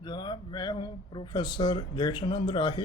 जनाब, मैं हूँ प्रोफेसर जेठानंद राही।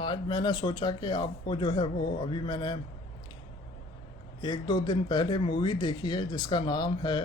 आज मैंने सोचा कि आपको जो है वो अभी मैंने एक दो दिन पहले मूवी देखी है जिसका नाम है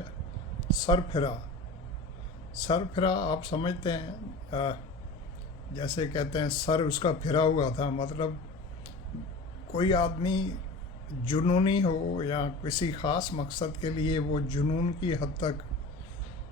सरफिरा। सरफिरा आप समझते हैं, जैसे कहते हैं सर उसका फिरा हुआ था, मतलब कोई आदमी जुनूनी हो या किसी ख़ास मकसद के लिए वो जुनून की हद तक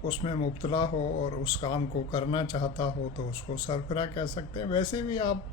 उसमें मुब्तला हो और उस काम को करना चाहता हो तो उसको सरफिरा कह सकते हैं। वैसे भी आप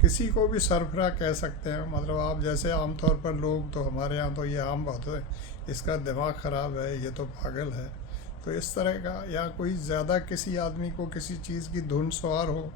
किसी को भी सरफिरा कह सकते हैं, मतलब आप जैसे आमतौर पर लोग, तो हमारे यहाँ तो ये आम बात है, इसका दिमाग ख़राब है, ये तो पागल है, तो इस तरह का, या कोई ज़्यादा किसी आदमी को किसी चीज़ की धुन सवार हो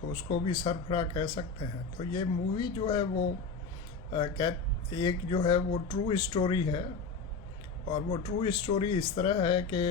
तो उसको भी सरफिरा कह सकते हैं। तो ये मूवी जो है वो एक जो है वो ट्रू स्टोरी है, और वो ट्रू स्टोरी इस तरह है कि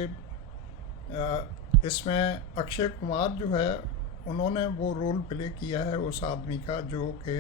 इसमें अक्षय कुमार जो है उन्होंने वो रोल प्ले किया है उस आदमी का जो कि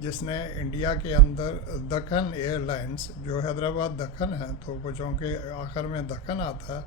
जिसने इंडिया के अंदर दक्कन एयरलाइंस, जो हैदराबाद दक्कन है, तो वो चूँकि आखिर में दक्कन आता है,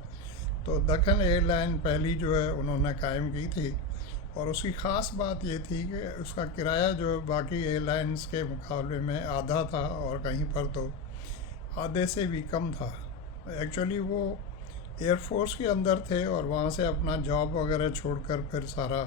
तो दक्कन एयरलाइन पहली जो है उन्होंने कायम की थी। और उसकी ख़ास बात ये थी कि उसका किराया जो बाकी एयरलाइंस के मुकाबले में आधा था, और कहीं पर तो आधे से भी कम था। एक्चुअली वो एयरफोर्स के अंदर थे और वहाँ से अपना जॉब वगैरह छोड़कर फिर सारा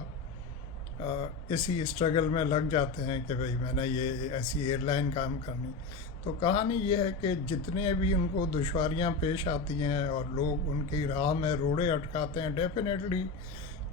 इसी स्ट्रगल में लग जाते हैं कि भाई मैंने ये ऐसी एयरलाइन काम करनी। तो कहानी ये है कि जितने भी उनको दुश्वारियाँ पेश आती हैं और लोग उनकी राह में रोड़े अटकाते हैं, डेफिनेटली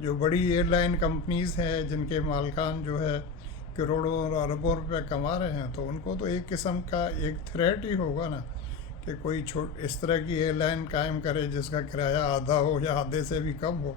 जो बड़ी एयरलाइन कंपनीज़ हैं जिनके मालकान जो है करोड़ों और अरबों रुपए कमा रहे हैं, तो उनको तो एक किस्म का एक थ्रेट ही होगा ना कि कोई इस तरह की एयरलाइन कायम करे जिसका किराया आधा हो या आधे से भी कम हो,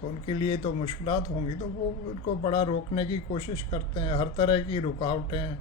तो उनके लिए तो मुश्किलात होंगी। तो वो उनको बड़ा रोकने की कोशिश करते हैं, हर तरह की रुकावटें,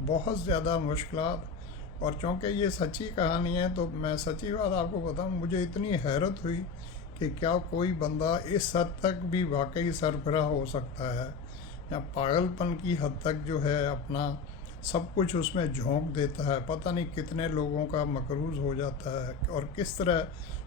बहुत ज़्यादा मुश्किलात। और चूँकि ये सच्ची कहानी है तो मैं सच्ची बात आपको बताऊँ, मुझे इतनी हैरत हुई कि क्या कोई बंदा इस हद तक भी वाकई सरबराह हो सकता है, या पागलपन की हद तक जो है अपना सब कुछ उसमें झोंक देता है। पता नहीं कितने लोगों का मकरूज़ हो जाता है और किस तरह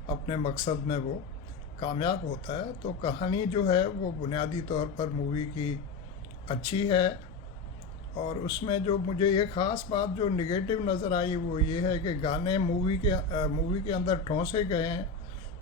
अपने मकसद में वो कामयाब होता है। तो कहानी जो है वो बुनियादी तौर पर मूवी की अच्छी है, और उसमें जो मुझे एक ख़ास बात जो निगेटिव नज़र आई वो ये है कि गाने मूवी के अंदर ठोंसे गए हैं।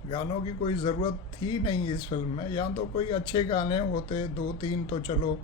गानों की कोई ज़रूरत थी नहीं इस फिल्म में, या तो कोई अच्छे गाने होते दो तीन तो चलो,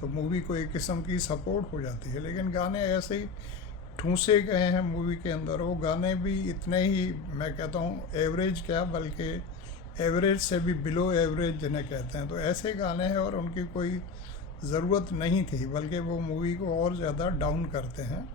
तो मूवी को एक किस्म की सपोर्ट हो जाती है, लेकिन गाने ऐसे ही ठूंसे गए हैं मूवी के अंदर। वो गाने भी इतने ही, मैं कहता हूँ एवरेज क्या, बल्कि एवरेज से भी बिलो एवरेज जिन्हें कहते हैं, तो ऐसे गाने हैं और उनकी कोई ज़रूरत नहीं थी, बल्कि वो मूवी को और ज़्यादा डाउन करते हैं।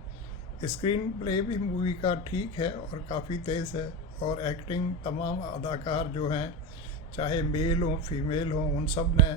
स्क्रीन प्ले भी मूवी का ठीक है और काफ़ी तेज़ है, और एक्टिंग तमाम अदाकार जो हैं, चाहे मेल हों फीमेल हों, उन सब ने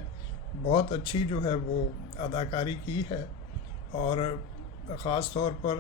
बहुत अच्छी जो है वो अदाकारी की है। और ख़ास तौर पर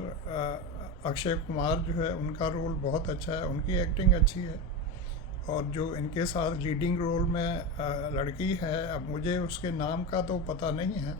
अक्षय कुमार जो है उनका रोल बहुत अच्छा है, उनकी एक्टिंग अच्छी है। और जो इनके साथ लीडिंग रोल में लड़की है, अब मुझे उसके नाम का तो पता नहीं है,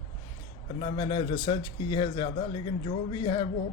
ना मैंने रिसर्च की है ज़्यादा, लेकिन जो भी है वो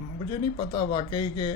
मुझे नहीं पता वाकई कि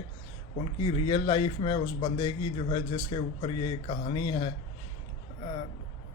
उनकी रियल लाइफ में उस बंदे की जो है जिसके ऊपर ये कहानी है,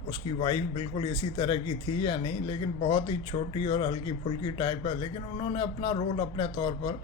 उसकी वाइफ बिल्कुल इसी तरह की थी या नहीं, लेकिन बहुत ही छोटी और हल्की फुल्की टाइप है, लेकिन उन्होंने अपना रोल अपने तौर पर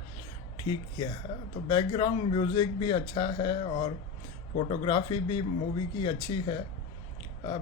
ठीक किया है। तो बैकग्राउंड म्यूज़िक भी अच्छा है और फोटोग्राफी भी मूवी की अच्छी है।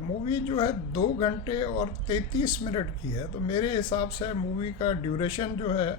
मूवी जो है 2 घंटे और 33 मिनट की है, तो मेरे हिसाब से मूवी का ड्यूरेशन जो है,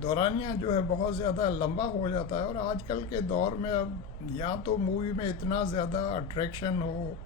दौरानिया जो है बहुत ज़्यादा लंबा हो जाता है। और आजकल के दौर में अब या तो मूवी में इतना ज़्यादा अट्रैक्शन हो,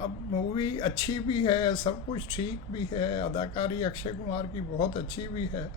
अब मूवी अच्छी भी है, सब कुछ ठीक भी है, अदाकारी अक्षय कुमार की बहुत अच्छी भी है,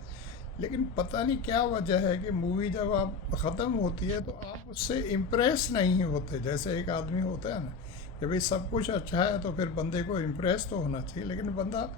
लेकिन पता नहीं क्या वजह है कि मूवी जब आप ख़त्म होती है तो आप उससे इम्प्रेस नहीं होते। जैसे एक आदमी होता है ना कि भाई सब कुछ अच्छा है तो फिर बंदे को इम्प्रेस तो होना चाहिए, लेकिन बंदा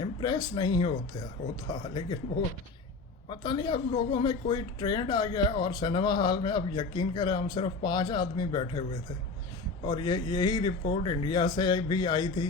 इम्प्रेस नहीं होता। लेकिन वो पता नहीं अब लोगों में कोई ट्रेंड आ गया, और सिनेमा हॉल में अब यकीन करें हम सिर्फ 5 आदमी बैठे हुए थे, और यही रिपोर्ट इंडिया से भी आई थी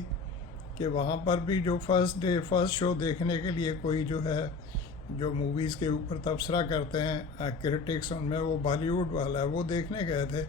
कि वहाँ पर भी जो फर्स्ट शो देखने के लिए कोई जो है, जो मूवीज़ के ऊपर तबसरा करते हैं क्रिटिक्स, उनमें वो बॉलीवुड वाला है, वो देखने गए थे,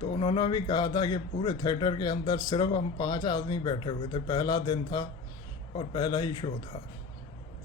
तो उन्होंने भी कहा था कि पूरे थिएटर के अंदर सिर्फ हम 5 आदमी बैठे हुए थे, पहला दिन था और पहला ही शो था।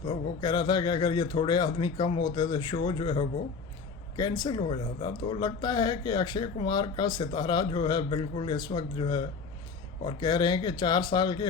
तो वो कह रहा था कि अगर ये थोड़े आदमी कम होते तो शो जो है वो कैंसिल हो जाता। तो लगता है कि अक्षय कुमार का सितारा जो है बिल्कुल इस वक्त जो है, और कह रहे हैं कि 4 साल के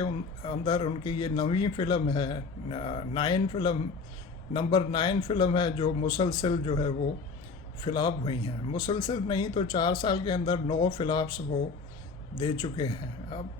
अंदर उनकी ये 9वीं फिल्म है, 9 फिल्म है जो मुसलसल जो है वो फिलहाप हुई हैं। मुसलसल नहीं तो 4 साल के अंदर 9 फिलहाप्स वो दे चुके हैं। अब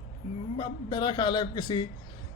मेरा ख्याल है किसी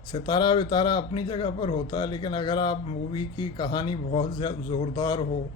सितारा वितारा अपनी जगह पर होता है, लेकिन अगर आप मूवी की कहानी बहुत ज़ोरदार हो,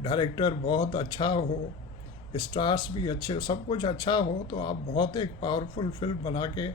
डायरेक्टर बहुत अच्छा हो, स्टार्स भी अच्छे, सब कुछ अच्छा हो, तो आप बहुत एक पावरफुल फिल्म बना के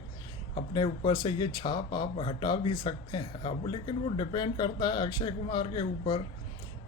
अपने ऊपर से ये छाप आप हटा भी सकते हैं। अब लेकिन वो डिपेंड करता है अक्षय कुमार के ऊपर,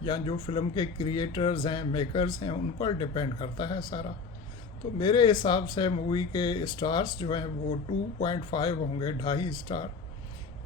या जो फिल्म के क्रिएटर्स हैं, मेकर्स हैं, उन पर डिपेंड करता है सारा। तो मेरे हिसाब से मूवी के स्टार्स जो हैं वो 2.5 होंगे, 2.5 स्टार,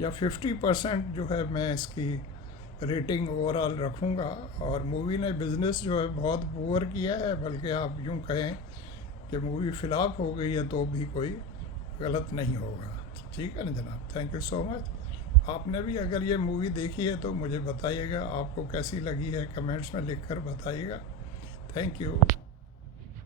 या 50% जो है मैं इसकी रेटिंग ओवरऑल रखूँगा। और मूवी ने बिज़नेस जो है बहुत पुअर किया है, बल्कि आप यूँ कहें कि मूवी फ्लॉप हो गई है तो भी कोई गलत नहीं होगा। ठीक है ना जनाब, थैंक यू सो मच। आपने भी अगर ये मूवी देखी है तो मुझे बताइएगा आपको कैसी लगी है, कमेंट्स में लिख कर बताइएगा। Thank you,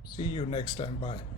see you next time, bye.